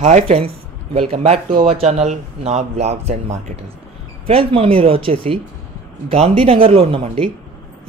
Hi friends, welcome back to our channel Nag vlogs and marketers. Friends, మనం మీరు వచ్చేసి గాంధీనగర్లో ఉన్నామండి.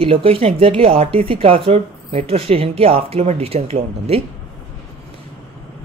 ఈ location exactly RTC cross road metro స్టేషన్కి 1/2 కిలోమీటర్ డిస్టెన్స్లో ఉంటుంది.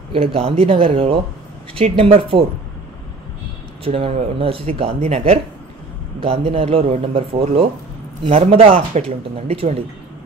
ఇక్కడ గాంధీనగర్లో స్ట్రీట్ నెంబర్ 4 చూడండి, ఉన్నది వచ్చేసి గాంధీనగర్లో రోడ్ నెంబర్ 4లో నర్మదా హాస్పిటల్ ఉంటుందండి. చూడండి,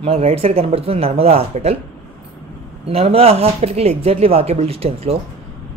మన రైట్ సైడ్ కనబడుతుంది నర్మదా హాస్పిటల్. నర్మదా హాస్పిటల్కి ఎగ్జాక్ట్లీ వాకేబుల్ డిస్టెన్స్లో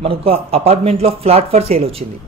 మనకు అపార్ట్మెంట్లో ఫ్లాట్ ఫర్ సేల్ వచ్చింది.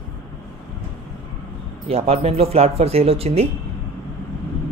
ఈ అపార్ట్మెంట్లో ఫ్లాట్ ఫర్ సేల్ వచ్చింది.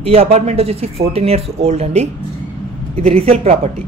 ఈ అపార్ట్మెంట్ వచ్చేసి 14 years ఓల్డ్ అండి. ఇది రీసేల్ ప్రాపర్టీ.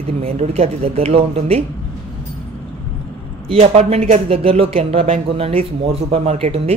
ఇది మెయిన్ రోడ్కి అతి దగ్గరలో ఉంటుంది. ఈ అపార్ట్మెంట్కి అతి దగ్గరలో కెనరా బ్యాంక్ ఉందండి, మోర్ సూపర్ మార్కెట్ ఉంది.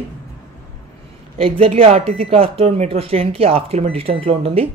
Exactly RTC cross road metro స్టేషన్కి 1/2 కిలోమీటర్ డిస్టెన్స్లో ఉంటుంది.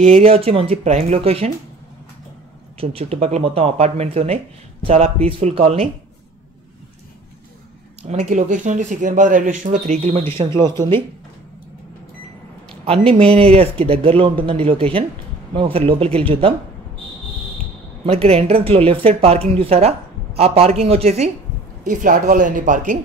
ఈ ఏరియా వచ్చి మంచి ప్రైమ్ లొకేషన్. చుట్టుపక్కల మొత్తం అపార్ట్మెంట్స్ ఉన్నాయి. చాలా పీస్ఫుల్ కాలనీ. మనకి లొకేషన్ నుండి సికింద్రాబాద్ రైల్వే స్టేషన్లో 3 కిలోమీటర్ డిస్టెన్స్లో వస్తుంది. అన్ని మెయిన్ ఏరియాస్కి దగ్గరలో ఉంటుందండి లొకేషన్. మనం ఒకసారి లోపలికి వెళ్ళి చూద్దాం. మనకి ఇక్కడ ఎంట్రన్స్లో లెఫ్ట్ సైడ్ పార్కింగ్ చూసారా? ఆ పార్కింగ్ వచ్చేసి ఈ ఫ్లాట్ వాళ్ళదండి పార్కింగ్.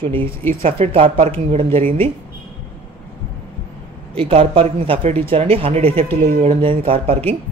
చూడండి, ఈ సపరేట్ కార్ పార్కింగ్ ఇవ్వడం జరిగింది. ఈ కార్ పార్కింగ్ సపరేట్ ఇచ్చారండి. 100 SFTలో ఇవ్వడం జరిగింది కార్ పార్కింగ్.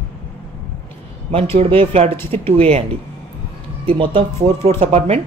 మనం చూడబోయే ఫ్లాట్ వచ్చేసి 2A అండి. ఇది మొత్తం 4 floors అపార్ట్మెంట్.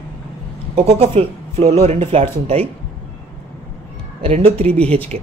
ఒక్కొక్క ఫ్లోర్లో 2 ఫ్లాట్స్ ఉంటాయి. 2 3 BHK.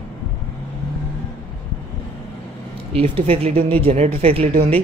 లిఫ్ట్ ఫెసిలిటీ ఉంది, జనరేటర్ ఫెసిలిటీ ఉంది,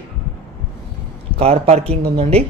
కార్ పార్కింగ్ ఉందండి.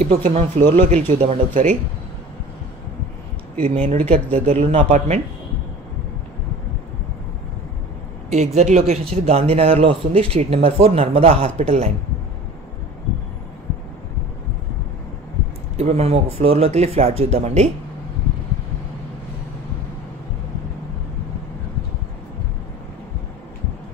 ఇప్పుడు ఒకసారి మనం ఫ్లోర్లోకి వెళ్ళి చూద్దామండి ఒకసారి. ఇది మెయిన్ రోడ్కి అతి దగ్గరలో ఉన్న అపార్ట్మెంట్. ఈ ఎగ్జాక్ట్ లొకేషన్ వచ్చేసి గాంధీనగర్లో వస్తుంది. Street number 4, Narmada hospital line. ఇప్పుడు మనం ఒక ఫ్లోర్లోకి వెళ్ళి ఫ్లాట్ చూద్దామండి.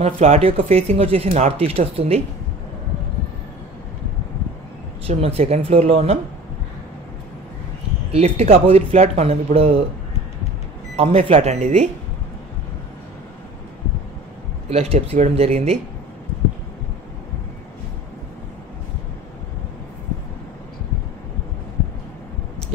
మన ఫ్లాట్ యొక్క ఫేసింగ్ వచ్చేసి నార్త్ ఈస్ట్ వస్తుంది. సో మనం 2nd ఫ్లోర్లో ఉన్నాం. లిఫ్ట్కి అపోజిట్ ఫ్లాట్ మనం ఇప్పుడు అమ్మే ఫ్లాట్ అండి. ఇది ఇలా స్టెప్స్ ఇవ్వడం జరిగింది.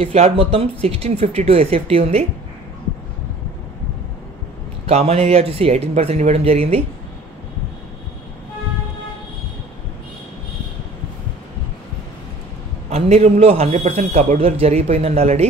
ఈ ఫ్లాట్ మొత్తం 1652 SFT ఉంది. కామన్ ఏరియా వచ్చేసి 18% ఇవ్వడం జరిగింది. అన్ని రూమ్లో 100% కబోర్డ్ వర్క్ జరిగిపోయిందండి ఆల్రెడీ.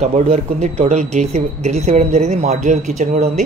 కబోర్డ్ వర్క్ ఉంది. టోటల్ గ్రిల్స్ ఇవ్వడం జరిగింది. మాడ్యులర్ కిచెన్ కూడా ఉంది.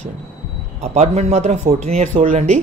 చూడండి, అపార్ట్మెంట్ మాత్రం 14 years ఓల్డ్ అండి.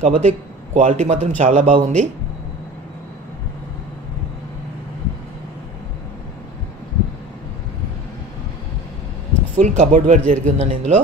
కాకపోతే క్వాలిటీ మాత్రం చాలా బాగుంది. ఫుల్ కబోర్డ్ వర్క్ జరిగిందండి ఇందులో.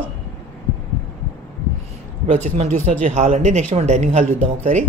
ఇప్పుడు వచ్చేసి మనం చూసిన వచ్చి హాల్ అండి. నెక్స్ట్ మనం డైనింగ్ హాల్ చూద్దాం ఒకసారి.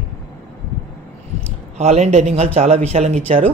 హాల్ అండ్ డైనింగ్ హాల్ చాలా విశాలంగా ఇచ్చారు.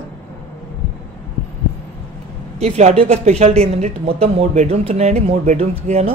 ఈ ఫ్లాట్ యొక్క స్పెషాలిటీ ఏంటంటే మొత్తం 3 bedrooms ఉన్నాయండి. 3 bedrooms గాను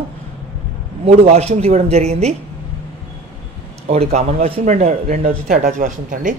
3 washrooms ఇవ్వడం జరిగింది. ఒకటి కామన్ వాష్రూమ్, రెండు వచ్చేసి అటాచ్ వాష్రూమ్స్ అండి.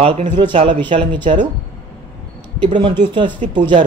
బాల్కనీస్ కూడా చాలా విశాలంగా ఇచ్చారు. ఇప్పుడు మనం చూస్తున్న వచ్చేసి పూజా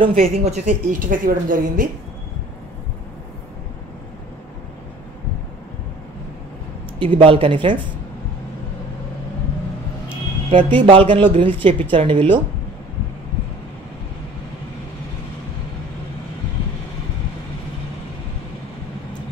రూమ్ ఫేసింగ్ వచ్చేసి ఈస్ట్ ఫేస్ ఇవ్వడం జరిగింది. ఇది బాల్కనీ ఫ్రెండ్స్. ప్రతి బాల్కనీలో గ్రిల్స్ చేపించారండి వీళ్ళు.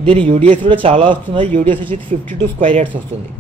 దీని యూడిఎస్ కూడా చాలా వస్తుంది. యూడిఎస్ వచ్చేసి 52 square yards వస్తుంది.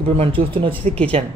ఇప్పుడు మనం చూస్తున్న వచ్చేసి కిచెన్.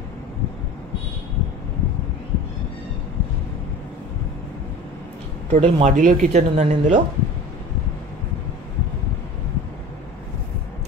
టోటల్ మాడ్యులర్ కిచెన్ ఉందండి ఇందులో.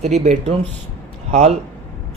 3 bedrooms, హాల్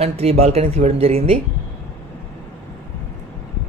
అండ్ 3 balconies ఇవ్వడం జరిగింది.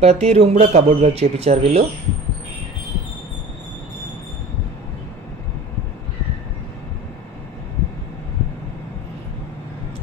ప్రతి రూమ్ కూడా కబోర్డ్ వర్క్ చేయించారు వీళ్ళు.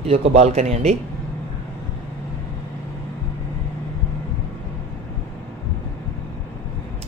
ఇది ఒక బాల్కనీ అండి.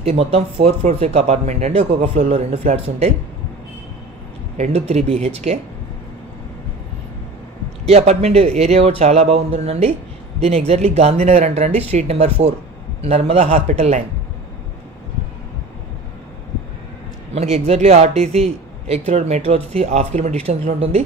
ఇది మొత్తం 4 floors యొక్క అపార్ట్మెంట్ అండి. ఒక్కొక్క ఫ్లోర్లో 2 ఫ్లాట్స్ ఉంటాయి. 2 3 BHK. ఈ అపార్ట్మెంట్ ఏరియా కూడా చాలా బాగుంటుందండి. దీని ఎగ్జాక్ట్లీ గాంధీనగర్ అంటారండి. Street number 4, Narmada hospital line. మనకి exactly RTC X road metro వచ్చేసి 1/2 కిలోమీటర్ డిస్టెన్స్లో ఉంటుంది.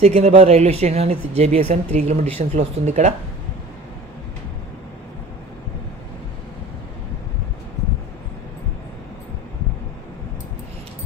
సికింద్రాబాద్ రైల్వే స్టేషన్ అని జేబీఎస్ అని 3 కిలోమీటర్ డిస్టెన్స్లో వస్తుంది. ఇక్కడ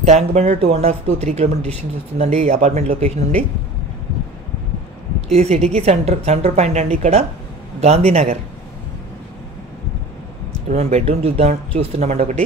Tank Bund 2.5 to 3 kilometre distance వస్తుందండి ఈ అపార్ట్మెంట్ లొకేషన్ నుండి. ఇది సిటీకి సెంటర్ పాయింట్ అండి. ఇక్కడ గాంధీనగర్. ఇప్పుడు మనం బెడ్రూమ్ చూస్తున్నామండి ఒకటి.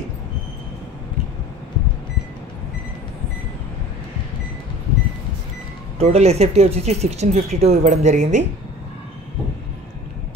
టోటల్ ఎస్ఎఫ్టీ వచ్చేసి 1652 ఇవ్వడం జరిగింది.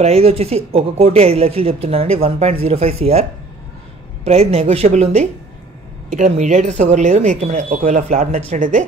ప్రైస్ వచ్చేసి 1,05,00,000 చెప్తున్నానండి. 1.05 CR. ప్రైస్ నెగోషియబుల్ ఉంది. ఇక్కడ మీడియేటర్స్ ఎవరు లేరు. మీకు ఒకవేళ ఫ్లాట్ నచ్చినట్టయితే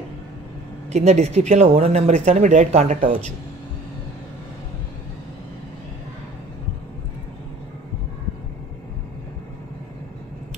కింద డిస్క్రిప్షన్లో ఓనర్ నెంబర్ ఇస్తాను, మీరు డైరెక్ట్ కాంటాక్ట్ అవ్వచ్చు.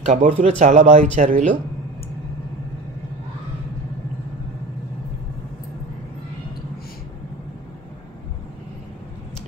కబోర్డ్స్ కూడా చాలా బాగా ఇచ్చారు వీళ్ళు.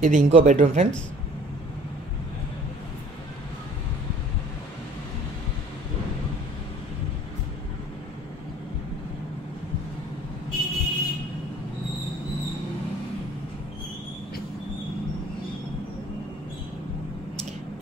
ఇది ఇంకో బెడ్రూమ్ ఫ్రెండ్స్.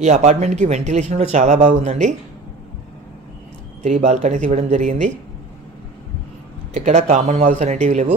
ఈ అపార్ట్మెంట్కి వెంటిలేషన్ కూడా చాలా బాగుందండి. 3 బాల్కనీస్ ఇవ్వడం జరిగింది. ఇక్కడ కామన్ వాల్స్ అనేటివి లేవు.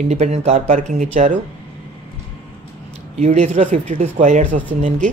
ఇండిపెండెంట్ కార్ పార్కింగ్ ఇచ్చారు. యూడిఎస్ కూడా 52 స్క్వేర్ యార్డ్స్ వస్తుంది దీనికి.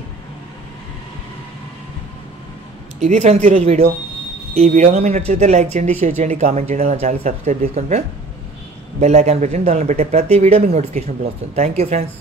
ఇది ఫ్రెండ్స్ ఈరోజు వీడియో. ఈ వీడియోగా మీకు నచ్చితే లైక్ చేయండి, షేర్ చేయండి, కామెంట్ చేయండి. నా ఛానల్ సబ్స్క్రైబ్ చేసుకోండి ఫ్రెండ్స్. బెల్ ఐకాన్ పెట్టండి. దానిలో పెట్టే ప్రతి వీడియో మీకు నోటిఫికేషన్ వస్తుంది. Thank you friends.